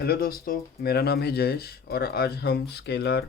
Hello दोस्तों, मेरा नाम है जयेश और आज हम स्केलर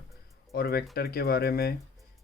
और वेक्टर के बारे में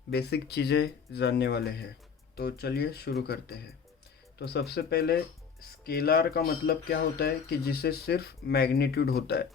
बेसिक चीज़ें जानने वाले हैं। तो चलिए शुरू करते हैं। तो सबसे पहले स्केलर का मतलब क्या होता है कि जिसे सिर्फ मैग्नीट्यूड होता है।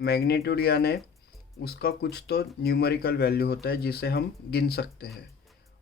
मैग्नीट्यूड यानी उसका कुछ तो न्यूमेरिकल वैल्यू होता है जिसे हम गिन सकते हैं।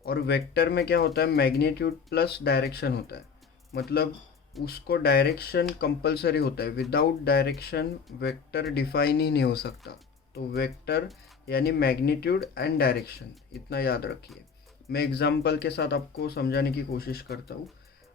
और वेक्टर में क्या होता है, मैग्नीट्यूड प्लस डायरेक्शन होता है। मतलब उसको डायरेक्शन कंपलसरी होता है, विदाउट डायरेक्शन वेक्टर डिफाइन ही नहीं हो सकता। तो वेक्टर यानी मैग्नीट्यूड एंड डायरेक्शन, इतना याद रखिए। मैं एग्जांपल के साथ आपको समझाने की कोशिश करता हूँ।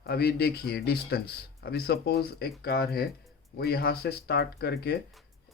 अभी देखिए डिस्टेंस। अभी सपोज एक कार है, वो यहाँ से स्टार्ट करके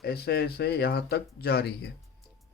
ऐसे ऐसे यहाँ तक जा रही है।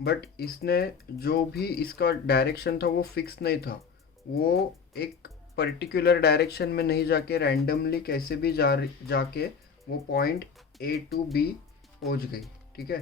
बट इसने जो भी इसका डायरेक्शन था वो फिक्स नहीं था। वो एक पर्टिकुलर डायरेक्शन में नहीं जाके रैंडमली कैसे भी जाके वो पॉइंट ए टू बी पहुंच गई। ठीक है।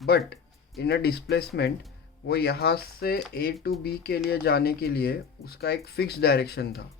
बट इन अ डिस्प्लेसमेंट वो यहाँ से ए टू बी के लिए जाने के लिए उसका एक फिक्स डायरेक्शन था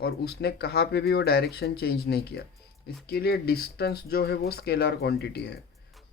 और उसने कहाँ पे भी वो डायरेक्शन चेंज नहीं किया। इसके लिए डिस्टेंस जो है वो स्केलर क्वांटिटी है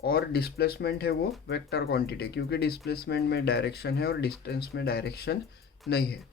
और डिस्प्लेसमेंट है वो वेक्टर क्वांटिटी, क्योंकि डिस्प्लेसमेंट में डायरेक्शन है और डिस्टेंस में डायरेक्शन नहीं है।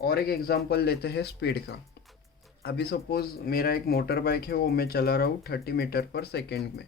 और एक एग्जांपल लेते हैं स्पीड का। अभी सपोज मेरा एक मोटर बाइक है, वो मैं चला रहा हूँ 30 मीटर पर सेकेंड में।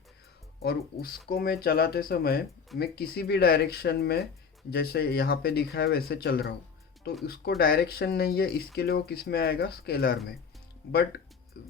और उसको मैं चलाते समय मैं किसी भी डायरेक्शन में, जैसे यहाँ पे दिखा है वैसे चल रहा हूँ, तो उसको डायरेक्शन नहीं है, इसके लिए वो किस में आएगा, स्केलर में। बट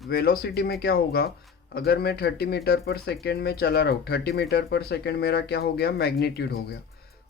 वेलोसिटी में क्या होगा, अगर मैं 30 मीटर पर सेकेंड में चला रहा हूँ, 30 मीटर पर सेकेंड मेरा क्या हो गया, मैग्नीट्यूड हो गया।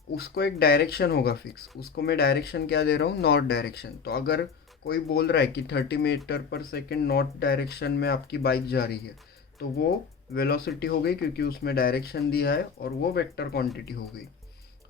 उसको एक डायरेक्शन होगा फिक्स, उसको मैं डायरेक्शन क्या दे रहा हूँ, नॉर्थ डायरेक्शन। तो अगर कोई बोल रहा है कि 30 मीटर पर सेकेंड नॉर्थ डायरेक्शन में आपकी बाइक जा रही है, तो वो वेलोसिटी हो गई, क्योंकि उसमें डायरेक्शन दिया है और वो वेक्टर क्वांटिटी हो गई।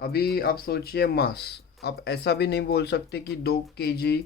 अभी आप सोचिए मास। आप ऐसा भी नहीं बोल सकते कि 2 kg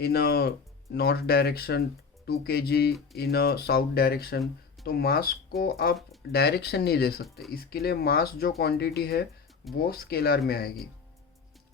इन अ नॉर्थ डायरेक्शन, 2 kg इन अ साउथ डायरेक्शन। तो मास को आप डायरेक्शन नहीं दे सकते, इसके लिए मास जो क्वांटिटी है वो स्केलर में आएगी।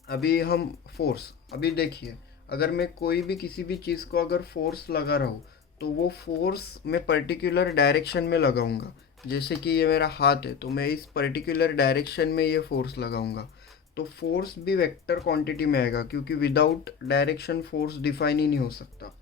अभी हम फोर्स, अभी देखिए, अगर मैं कोई भी किसी भी चीज़ को अगर फोर्स लगा रहा हूँ, तो वो फोर्स मैं पर्टिकुलर डायरेक्शन में लगाऊंगा। जैसे कि ये मेरा हाथ है, तो मैं इस पर्टिकुलर डायरेक्शन में ये फोर्स लगाऊंगा। तो फोर्स भी वेक्टर क्वांटिटी में आएगा, क्योंकि विदाउट डायरेक्शन फोर्स डिफाइन ही नहीं हो सकता।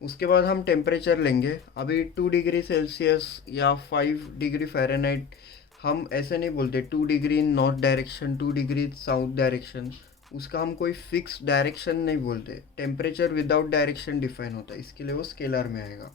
उसके बाद हम टेम्परेचर लेंगे। अभी 2 डिग्री सेल्सियस या 5 डिग्री फ़ारेनहाइट, हम ऐसे नहीं बोलते 2 degree in north direction, 2 degree south direction. उसका हम कोई फिक्स डायरेक्शन नहीं बोलते। टेम्परेचर विदाउट डायरेक्शन डिफाइन होता है, इसके लिए वो स्केलर में आएगा।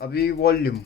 अभी वॉल्यूम।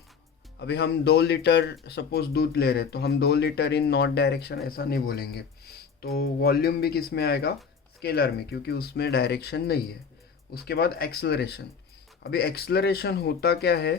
अभी हम 2 लीटर सपोज दूध ले रहे, तो हम 2 लीटर इन नॉर्थ डायरेक्शन ऐसा नहीं बोलेंगे। तो वॉल्यूम भी किस में आएगा, स्केलर में, क्योंकि उसमें डायरेक्शन नहीं है। उसके बाद एक्सेलरेशन। अभी एक्सेलरेशन होता क्या है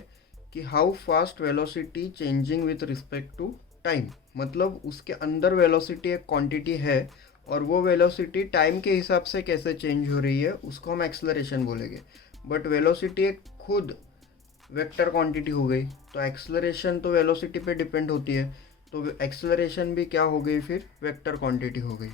कि how fast velocity changing with respect to time. मतलब उसके अंदर वेलोसिटी एक क्वांटिटी है और वो वेलोसिटी टाइम के हिसाब से कैसे चेंज हो रही है, उसको हम एक्सेलरेशन बोलेंगे। बट वेलोसिटी एक खुद वेक्टर क्वांटिटी हो गई, तो एक्सेलरेशन तो वेलोसिटी पे डिपेंड होती है। तो एक्सेलरेशन भी क्या हो गई, फिर वेक्टर क्वांटिटी हो गई।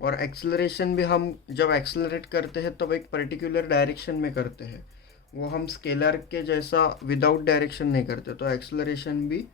और एक्सेलरेशन भी हम जब एक्सेलरेट करते हैं तब एक पर्टिकुलर डायरेक्शन में करते हैं, वो हम स्केलर के जैसा विदाउट डायरेक्शन नहीं करते। तो एक्सेलरेशन भी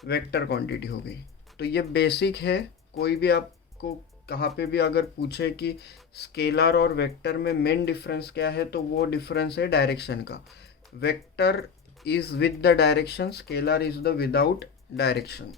वेक्टर क्वांटिटी हो गई। तो ये बेसिक है। कोई भी आपको कहाँ पे भी अगर पूछे कि स्केलर और वेक्टर में मेन डिफरेंस क्या है, तो वो डिफरेंस है डायरेक्शन का। Vector is with the direction, scalar is the without direction.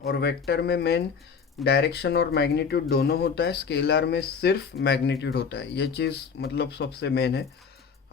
और वेक्टर में मेन डायरेक्शन और मैग्नीट्यूड दोनों होता है, स्केलर में सिर्फ मैग्नीट्यूड होता है। ये चीज़ मतलब सबसे मेन है।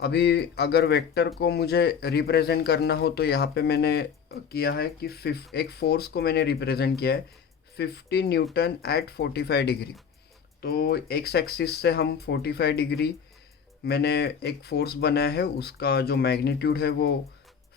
अभी अगर वेक्टर को मुझे रिप्रेजेंट करना हो, तो यहाँ पे मैंने किया है कि एक फोर्स को मैंने रिप्रेजेंट किया है 50 न्यूटन एट 45 डिग्री। तो एक्स एक्सिस से हम 45 डिग्री मैंने एक फोर्स बनाया है, उसका जो मैग्नीट्यूड है वो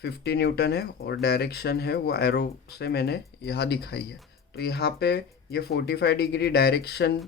50 न्यूटन है और डायरेक्शन है वो एरो से मैंने यहाँ दिखाई है। तो यहाँ पे ये 45 डिग्री डायरेक्शन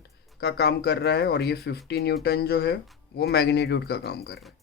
का काम कर रहा है और ये 50 न्यूटन जो है वो मैग्नीट्यूड का काम कर रहा है।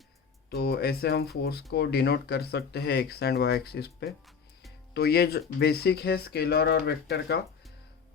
तो ऐसे हम फोर्स को डिनोट कर सकते हैं एक्स एंड वाई एक्सिस पे। तो ये जो बेसिक है स्केलर और वेक्टर का।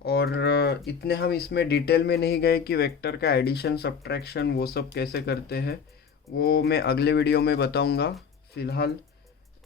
और इतने हम इसमें डिटेल में नहीं गए कि वेक्टर का एडिशन सब्ट्रैक्शन वो सब कैसे करते हैं, वो मैं अगले वीडियो में बताऊंगा। फ़िलहाल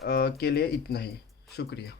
के लिए इतना ही। शुक्रिया।